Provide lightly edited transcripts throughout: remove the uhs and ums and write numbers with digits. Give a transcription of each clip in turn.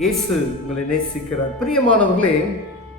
இயேசு உங்களை நேசிக்கிறார். பிரியமானவர்களே,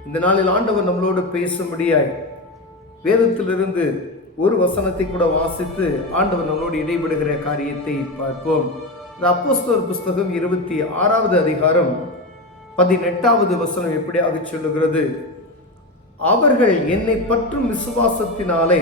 இந்த நாளில் ஆண்டவர் நம்மளோடு பேசும்படியாய் வேதத்திலிருந்து ஒரு வசனத்தை கூட வாசித்து ஆண்டவர் நம்மளோடு இடைபடுகிற காரியத்தை பார்ப்போம். அப்போஸ்தலர் புஸ்தகம் 26வது அதிகாரம் 18வது வசனம் எப்படியாக சொல்லுகிறது: அவர்கள் என்னை பற்றும் விசுவாசத்தினாலே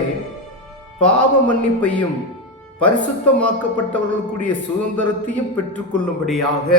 பாவ மன்னிப்பையும் பரிசுத்தமாக்கப்பட்டவர்களுக்குரிய சுதந்திரத்தையும் பெற்றுக்கொள்ளும்படியாக,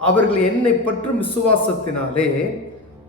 அவர்கள் என்னை பற்றும் விசுவாசத்தினாலே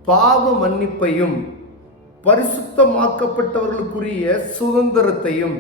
பாவ மன்னிப்பையும் பரிசுத்தமாக்கப்பட்டவர்களுக்குரிய சுதந்திரத்தையும்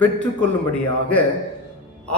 பெற்றுக்கொள்ளும்படியாக,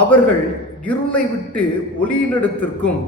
அவர்கள் இருளை விட்டு ஒளியினிடத்திற்கும்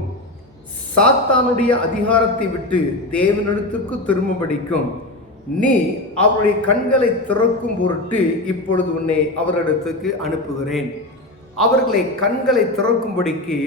சாத்தானுடைய அதிகாரத்தை விட்டு தேவனிடத்திற்கு திரும்பும்படிக்கும் நீ அவருடைய கண்களை திறக்கும் பொருட்டு இப்பொழுது உன்னை அவரிடத்துக்கு அனுப்புகிறேன். அவர்களை கண்களை திறக்கும்படிக்கு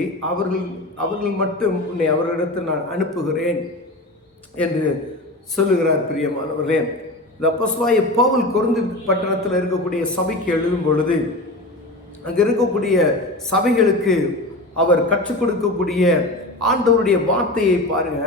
அவர்கள் மட்டும் உன்னை அவரிடத்தில் நான் அனுப்புகிறேன் என்று சொல்லுகிறார். பிரியமானவர்களே, இந்த அப்போஸ்தலனாகிய பவுல் கொரிந்து பட்டணத்தில் இருக்கக்கூடிய சபைக்கு எழுதும் பொழுது அங்கே இருக்கக்கூடிய சபைகளுக்கு அவர் கற்றுக் கொடுக்கக்கூடிய ஆண்டவருடைய வார்த்தையை பாருங்க.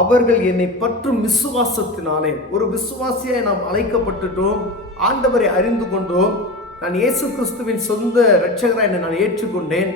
அவர்கள் என்னை பற்றும் விசுவாசத்தினாலே, ஒரு விசுவாசியாய் நாம் அழைக்கப்பட்டுட்டோம், ஆண்டவரை அறிந்து கொண்டோம், நான் இயேசு கிறிஸ்துவின் சொந்த இரட்சகராய் நான் ஏற்றுக்கொண்டேன்,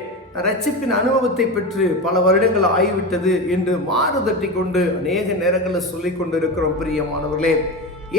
ரட்சிப்பின் அனுபவத்தை பெற்று பல வருடங்கள் ஆகிவிட்டது என்று மாறுதட்டி கொண்டு அநேக நேரங்களில் சொல்லிக் கொண்டு இருக்கிறோம். பிரியமானவர்களே,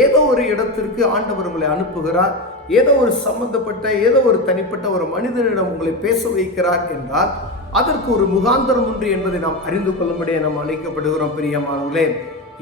ஏதோ ஒரு இடத்திற்கு ஆண்டவர் உங்களை அனுப்புகிறார், ஏதோ ஒரு சம்பந்தப்பட்ட ஏதோ ஒரு தனிப்பட்ட ஒரு மனிதனிடம் உங்களை பேச வைக்கிறார் என்றால் அதற்கு ஒரு முகாந்திரம் உண்டு என்பதை நாம் அறிந்து கொள்ளும்படியே நாம் அழைக்கப்படுகிறோம். பிரியமானவர்களே,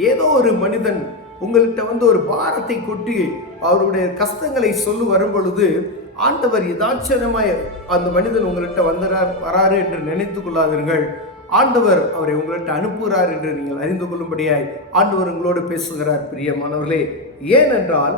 ஏதோ ஒரு மனிதன் உங்கள்கிட்ட ஒரு பாரத்தை கொட்டி அவருடைய கஷ்டங்களை சொல்லி வரும் பொழுது ஆண்டவர் யதார்த்தமாய் அந்த மனிதன் உங்கள்கிட்ட வராரு என்று நினைத்து கொள்ளாதீர்கள். ஆண்டவர் அவரை உங்கள்கிட்ட அனுப்புகிறார் என்று நீங்கள் அறிந்து கொள்ளும்படியாய் ஆண்டவர் உங்களோடு பேசுகிறார். பிரியமானவர்களே, ஏனென்றால்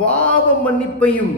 பாவ மன்னிப்பையும்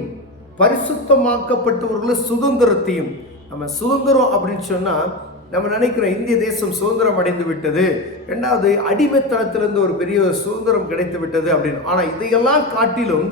பரிசுத்தமாக்கப்பட்டவர்களும் சுதந்திரத்தையும், நம்ம சுதந்திரம் அப்படின்னு சொன்னால் நம்ம நினைக்கிறோம் இந்திய தேசம் சுதந்திரம் அடைந்து விட்டது, ரெண்டாவது அடிமைத்தனத்திலிருந்து ஒரு பெரிய சுதந்திரம் கிடைத்து விட்டது அப்படின்னு. ஆனால் இதையெல்லாம் காட்டிலும்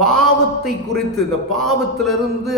பாவத்தை குறித்து, இந்த பாவத்திலிருந்து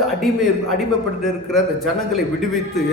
அடிமைப்பட்டு இருக்கிற அந்த ஜனங்களை விடுவித்து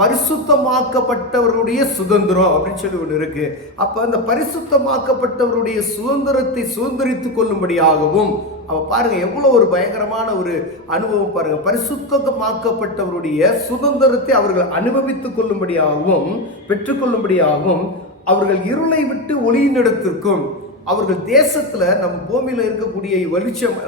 பரிசுத்தமாக்கப்பட்டவருடைய சுதந்திரம் அப்படின்னு சொல்லி ஒன்று இருக்கு. அப்போ அந்த பரிசுத்தமாக்கப்பட்டவருடைய சுதந்திரத்தை சுதந்திரித்துக் கொள்ளும்படியாகவும், அவ பாருங்க எவ்வளோ ஒரு பயங்கரமான ஒரு அனுபவம் பாருங்க. பரிசுத்தமாக்கப்பட்டவருடைய சுதந்திரத்தை அவர்கள் அனுபவித்துக் கொள்ளும்படியாகவும் பெற்றுக்கொள்ளும்படியாகவும், அவர்கள் இருளை விட்டு ஒளியினிடத்திற்கும், அவர்கள் தேசத்துல நம்ம பூமியில இருக்கக்கூடிய வெளிச்சம்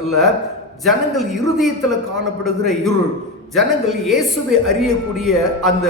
அல்ல, ஜனங்கள் இருதயத்தில் காணப்படுகிற இருள், ஜனங்கள் இயேசுவை அறியக்கூடிய அந்த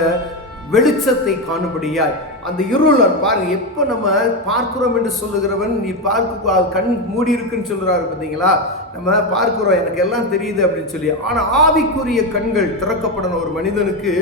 வெளிச்சத்தை காணும்படியாய் அந்த இருள் பாருங்க. எப்போ நம்ம பார்க்கிறோம் என்று சொல்லுகிறவன் நீ பார்க்க கண் மூடி இருக்குன்னு சொல்றாரு பார்த்தீங்களா, நம்ம பார்க்கிறோம் எனக்கு எல்லாம் தெரியுது அப்படின்னு சொல்லி. ஆனால் ஆவிக்குரிய கண்கள் திறக்கப்படணும். ஒரு மனிதனுக்கு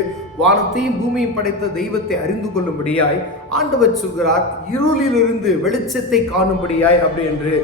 வானத்தையும் பூமியும் படைத்த தெய்வத்தை அறிந்து கொள்ளும்படியாய் ஆண்டவர் சொல்கிறார், இருளிலிருந்து வெளிச்சத்தை காணும்படியாய் அப்படி என்று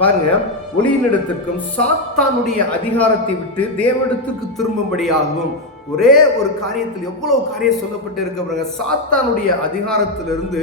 பாருங்க. ஒளியினிடத்திற்கும் சாத்தானுடைய அதிகாரத்தை விட்டு தேவனிடத்திற்கு திரும்பும்படியாகவும், ஒரே ஒரு காரியத்தில் எவ்வளவு காரியம் சொல்லப்பட்டு இருக்க, சாத்தானுடைய அதிகாரத்திலிருந்து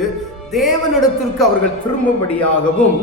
தேவனிடத்திற்கு அவர்கள் திரும்பும்படியாகவும்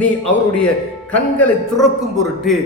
நீ அவருடைய கண்களை திறக்கும் பொருட்டு,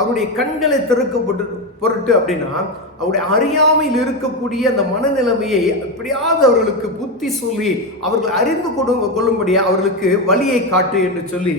அவருடைய கண்களை திறக்கப்பட்டு பொருட்டு அப்படின்னா அவருடைய அறியாமையில் இருக்கக்கூடிய அந்த மனநிலைமையை எப்படியாவது அவர்களுக்கு புத்தி சொல்லி அவர்கள் அறிந்து கொள்ளும்படியா அவர்களுக்கு வழியை காட்டு என்று சொல்லி,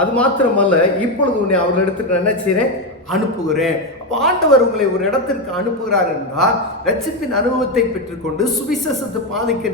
அது மாத்திரமல்ல இப்பொழுது உன்னை அவர்களிடத்துக்கு நான் என்ன செய்கிறேன், அனுப்புகிறேன். அப்போ ஆண்டவர் உங்களை ஒரு இடத்திற்கு அனுப்புகிறார் என்றால் ரட்சிப்பின் அனுபவத்தை பெற்றுக்கொண்டு சுவிசேஷத்தை பாதைக்கு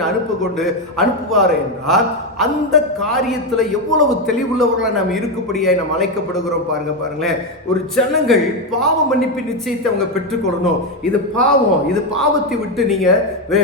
அனுப்புவார் என்றால் அந்த காரியத்தில் எவ்வளவு தெளிவுள்ளவர்களாக நாம் இருக்கும்படியாய் நாம் அழைக்கப்படுகிறோம். பாருங்களேன், ஒரு ஜனங்கள் பாவ மன்னிப்பின் நிச்சயத்தை அவங்க பெற்றுக்கொள்ளணும். இது பாவம், இது பாவத்தை விட்டு நீங்க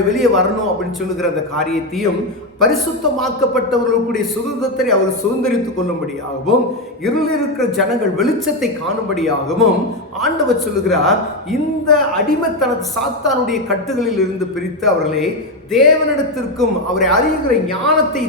வெளியே வரணும் அப்படின்னு சொல்லுகிற அந்த காரியத்தையும் பரிசுத்தமாக்கப்பட்டவர்களுடைய சுதந்திரத்தை அவர் சுதந்திரித்துக் கொள்ளும்படியாகவும், இருளில் இருக்கிற ஜனங்கள் வெளிச்சத்தை காணும்படியாகவும் ஆண்டவர் சொல்லுகிறார். இந்த அடிமைத்தனத்தை சாத்தானுடைய கட்டுகளில் இருந்து பிரித்து அவர்களை தேவனிடத்திற்கும் அவரை அறிகிற ஞானத்தை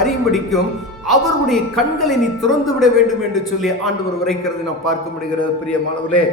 அறியும்படிக்கும் அவருடைய கண்களை நீ திறந்து விட வேண்டும் என்று சொல்லி ஆண்டவர் உரைக்கிறது நாம் பார்க்க முடிகிறது. பிரியமானவர்களே,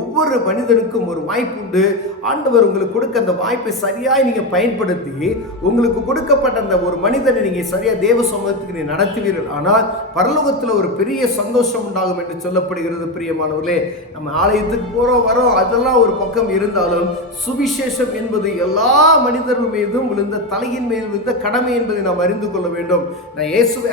ஒவ்வொரு மனிதனுக்கும் ஒரு வாய்ப்பு உண்டு. ஆண்டவர் உங்களுக்கு கொடுக்க அந்த வாய்ப்பை சரியாய் நீங்க பயன்படுத்தி உங்களுக்கு கொடுக்கப்பட்ட அந்த ஒரு மனிதனை நீங்க சரியா தேவ சமூகத்துக்கு நீ நடத்துவீர்கள், ஆனால் பரலோகத்தில் ஒரு பெரிய சந்தோஷம் உண்டாகும் என்று சொல்லப்படுகிறது. பிரியமானவர்களே, நம்ம ஆலயத்துக்கு போறோம் வரோம், அதெல்லாம் ஒரு பக்கம் இருந்தாலும் சுவிசேஷம் என்பது எல்லா மனிதர்கள் மீதும் விழுந்த தலையின் மேல் விழுந்த கடமை என்பதை நாம் அறிந்து கொள்ள வேண்டும். நான் இயேசுவை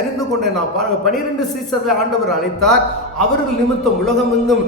அறிந்து கொண்டேன். நான் பாருங்க, 12 சீசர்களை ஆண்டவர் அழைத்தார். அவர்கள் நிமித்தம் உலகமெங்கும்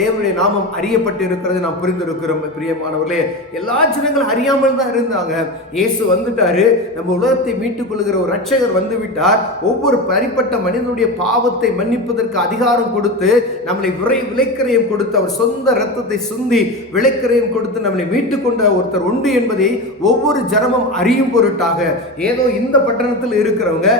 தேவனுடைய நாமம் அறியப்பட்டு இருக்கிறது நாம் புரிந்திருக்கிறோம். பிரியமானவர்களே, எல்லா ஜனங்களும் அறியாமல் தான் இருந்தாங்க. இயேசு வந்துட்டாரு, நம்ம உலகத்தை மீட்டுக் கொள்கிற ஒரு ரட்சகர் வந்து விட்டார். ஒவ்வொரு பரிப்பட்ட மனிதனுடைய பாவத்தை மன்னிப்பதற்கு அதிகாரம் கொடுத்து நம்மளை விலைக்கரையும் கொடுத்து அவர் சொந்த ரத்தத்தை சுந்தி விலைக்கரையும் கொடுத்து நம்மளை மீட்டுக் கொண்ட ஒருத்தர் உண்டு என்பதை ஒவ்வொரு ஜனமும் அறியும் பொருட்டாக, ஏதோ இந்த பட்டணத்தில் இருக்கிறவங்க,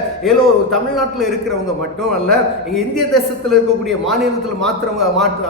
ஏதோ தமிழ்நாட்டில் இருக்கிறவங்க மட்டும் அல்ல, இங்க இந்திய தேசத்தில் இருக்கக்கூடிய மாநிலத்தில் மாத்திரம்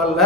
அல்ல,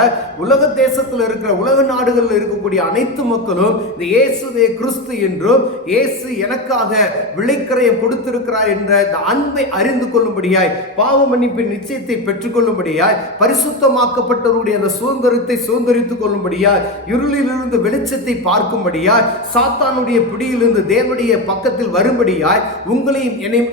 உலக தேசத்தில் இருக்கிற உலக நாடுகளில் இருக்கக்கூடிய அனைத்து மக்களும் இந்த இயேசுவே கிறிஸ்து என்றும் இயேசு எனக்காக விலைக்கரையை கொடுத்திருக்கிறார் என்ற இந்த அன்பை அறிந்து கொள்ளும்படியாய், பாவ மன்னிப்பின் நிச்சயத்தை பெற்றுக் கொள்ளும்படியாய், பரிசுத்தமாக்கப்பட்டவருடைய அந்த சுதந்திரத்தை சுதந்திரித்துக் கொள்ளும்படியாய், இருளிலிருந்து வெளிச்சத்தை பார்க்கும்படியாய், சாத்தானுடைய பிடியிலிருந்து தேவனுடைய பக்கத்தில் வரும்படியாய் உங்களையும் என்னையும்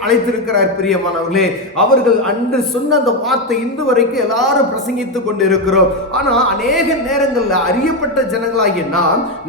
அழைத்திருக்கிறார். பிரியமானவர்களே, அவர்கள் அன்று சொன்ன அந்த வார்த்தை இன்று வரைக்கும் எல்லாரும் பிரசங்கித்துக் கொண்டு இருக்கிறோம். ஆனா அநேக நேரங்களில் அறியப்பட்ட ஜனங்களாகிய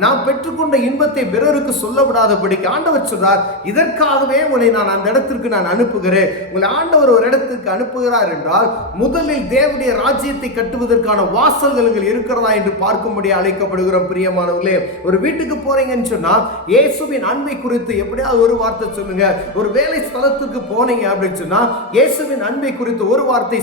நாம் பெற்றுக்கொண்ட இன்பத்தை பிறருக்கு சொல்ல விடாதபடிக்கு ஆண்டவர் சொல்றார், இதற்காகவே உன்னை நான் அந்த இடத்திற்கு நான் அனுப்புகிறேன். உங்களை ஆண்டவர் ஒரு இடத்துக்கு அனுப்புகிறார் என்றால் முதலில் தேவனுடைய ராஜ்யத்தை கட்டுவதற்கான வாசல்கள் இருக்கிறதா என்று பார்க்கும்படி அழைக்கப்படுகிறோம். பிரியமானவர்களே, ஒரு வீட்டுக்கு போறீங்கன்னு சொன்னா இயேசுவின் அன்பை குறித்து எப்படியாவது ஒரு வார்த்தை சொல்லுங்க. ஒரு வேலை ஸ்தலத்துக்கு போனீங்க அப்படின்னு சொன்னா இயேசுவின் அன்பை குறித்து ஒரு வார்த்தை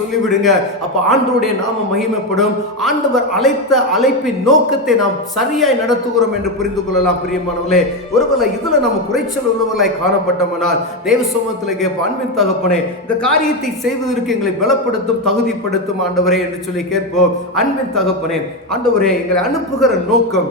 சொல்லிவிடுங்க. அப்ப ஆண்டவருடைய நாமம் மகிமைப்படும். ஆண்டவர் அழைத்த அழைப்பின் நோக்கத்தை நாம் சரியாய் நடத்துகிறோம் என்று புரிந்து கொள்ளலாம். பிரியமானவர்களே, ஒருவேளை இதுல நம்ம குறைச்சல் உள்ளவர்களாய் காணப்பட்டோம்னால் தேவ சமூகத்தில் கேட்ப, அன்பின் தகப்பனே, இந்த காரியத்தை செய்வதற்கு எங்களை பலப்படுத்தும், தகுதிப்படுத்தும் ஆண்டவரே என்று சொல்லி கேட்போம். அன்பின் தகப்பனே, ஆண்டவரே, எங்களை அனுப்புகிற நோக்கம்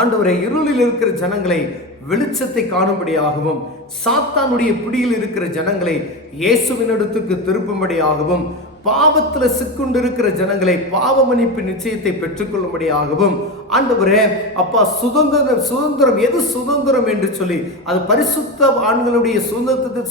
ஆண்டவரே இருளில் இருக்கிற ஜனங்களை வெளிச்சத்தை காணும்படியாகவும், சாத்தானுடைய பிடியில் இருக்கிற ஜனங்களை இயேசுவின் இடத்துக்கு திருப்பும்படியாகவும், பாவத்தில் சிக்குண்டிருக்கிற ஜனங்களை பாவ மன்னிப்பு நிச்சயத்தை பெற்றுக்கொள்ளும்படியாகவும், ஆண்டவரே அப்பா, சுதந்திரம் எது சுதந்திரம் என்று சொல்லி அது பரிசுத்த ஆண்களுடைய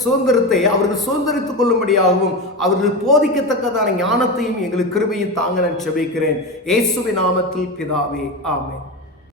சுதந்திரத்தை அவர்கள் சுதந்திரித்துக் கொள்ளும்படியாகவும் அவர்கள் போதிக்கத்தக்கதான ஞானத்தையும் எங்களுக்கு கிருபையும் தாங்க நான் ஜெபிக்கிறேன். இயேசுவின் நாமத்தில் பிதாவே, ஆமென்.